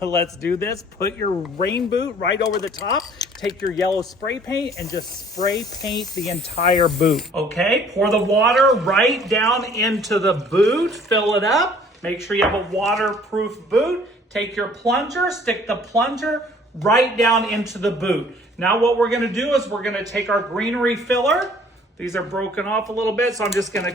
Let's do this. Put your rain boot right over the top. Take your yellow spray paint and just spray paint the entire boot. Okay, pour the water right down into the boot. Fill it up. Make sure you have a waterproof boot. Take your plunger, stick the plunger right down into the boot. Now what we're gonna do is we're gonna take our greenery filler. These are broken off a little bit, so I'm just gonna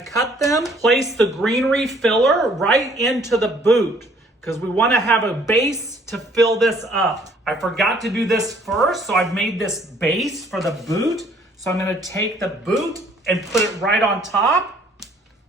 cut them. Place the greenery filler right into the boot, because we want to have a base to fill this up. I forgot to do this first, so I've made this base for the boot. So I'm going to take the boot and put it right on top.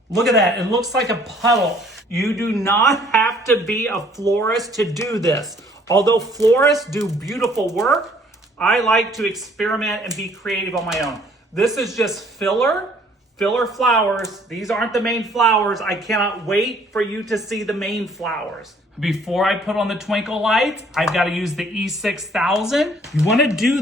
Look at that, it looks like a puddle. You do not have to be a florist to do this. Although florists do beautiful work, I like to experiment and be creative on my own. This is just filler flowers. These aren't the main flowers. I cannot wait for you to see the main flowers. Before I put on the twinkle lights, I've got to use the E6000. You want to do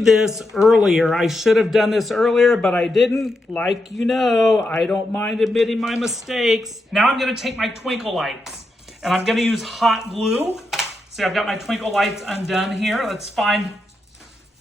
this earlier. I should have done this earlier, but I didn't. Like you know, I don't mind admitting my mistakes. Now I'm going to take my twinkle lights and I'm going to use hot glue. See, I've got my twinkle lights undone here. Let's find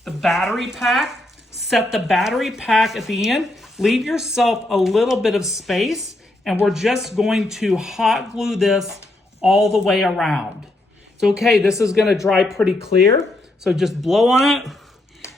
the battery pack. Set the battery pack at the end. Leave yourself a little bit of space, and we're just going to hot glue this all the way around. It's okay, this is gonna dry pretty clear, so just blow on it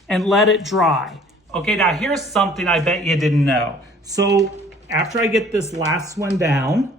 and let it dry. Okay, now here's something I bet you didn't know. So after I get this last one down,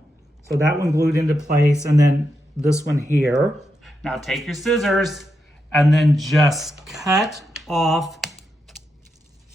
so that one glued into place, and then this one here, now take your scissors and then just cut off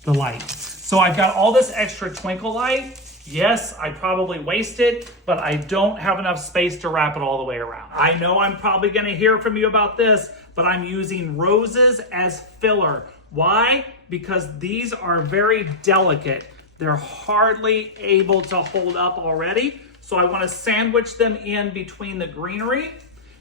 the lights. So I've got all this extra twinkle light. Yes, I probably wasted, but I don't have enough space to wrap it all the way around. I know I'm probably gonna hear from you about this, but I'm using roses as filler. Why? Because these are very delicate. They're hardly able to hold up already. So I wanna sandwich them in between the greenery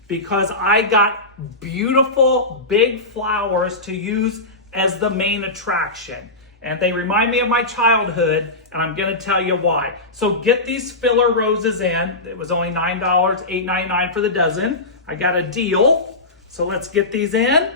because I got beautiful big flowers to use as the main attraction. And they remind me of my childhood, and I'm gonna tell you why. So get these filler roses in. It was only $9, $8.99 for the dozen. I got a deal. So let's get these in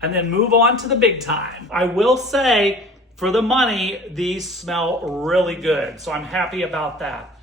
and then move on to the big time. I will say, for the money, these smell really good. So I'm happy about that.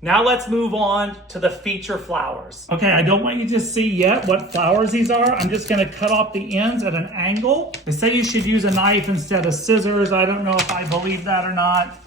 Now let's move on to the feature flowers. Okay, I don't want you to see yet what flowers these are. I'm just gonna cut off the ends at an angle. They say you should use a knife instead of scissors. I don't know if I believe that or not.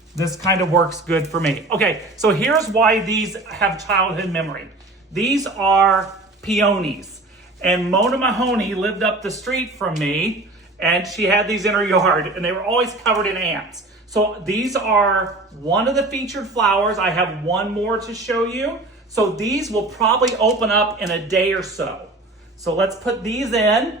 This kind of works good for me. Okay, so here's why these have childhood memory. These are peonies. And Mona Mahoney lived up the street from me, and she had these in her yard, and they were always covered in ants. So these are one of the featured flowers. I have one more to show you. So these will probably open up in a day or so. So let's put these in.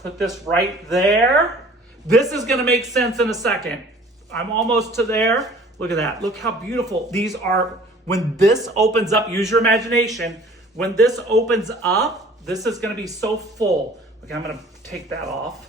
Put this right there. This is gonna make sense in a second. I'm almost to there. Look at that, look how beautiful. These are, when this opens up, use your imagination. When this opens up, this is gonna be so full. Okay, I'm gonna take that off.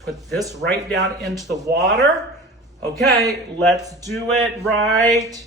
Put this right down into the water. Okay, let's do it right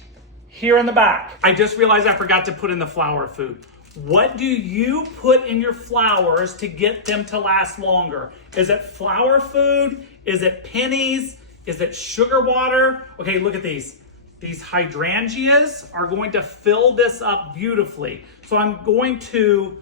here in the back. I just realized I forgot to put in the flower food. What do you put in your flowers to get them to last longer? Is it flower food? Is it pennies? Is it sugar water? Okay, look at these. These hydrangeas are going to fill this up beautifully. So I'm going to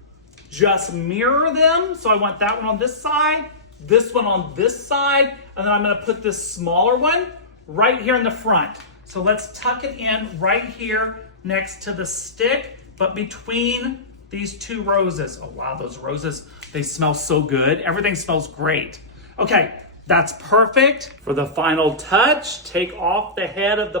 just mirror them. So I want that one on this side, this one on this side, and then I'm gonna put this smaller one right here in the front. So let's tuck it in right here next to the stick, but between these two roses. Oh wow, those roses, they smell so good. Everything smells great. Okay, that's perfect. For the final touch, take off the head of the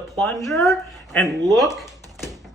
plunger and look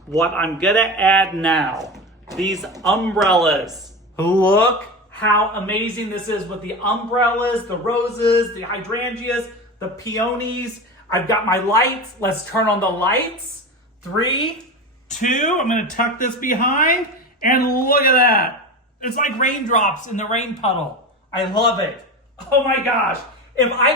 what I'm gonna add now. These umbrellas. Look how amazing this is with the umbrellas, the roses, the hydrangeas, the peonies. I've got my lights. Let's turn on the lights. 3, 2, I'm gonna tuck this behind, and look at that. It's like raindrops in the rain puddle. I love it. Oh my gosh. If I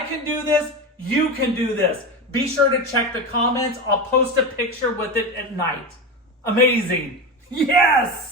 can do this, you can do this. Be sure to check the comments. I'll post a picture with it at night. Amazing. Yes!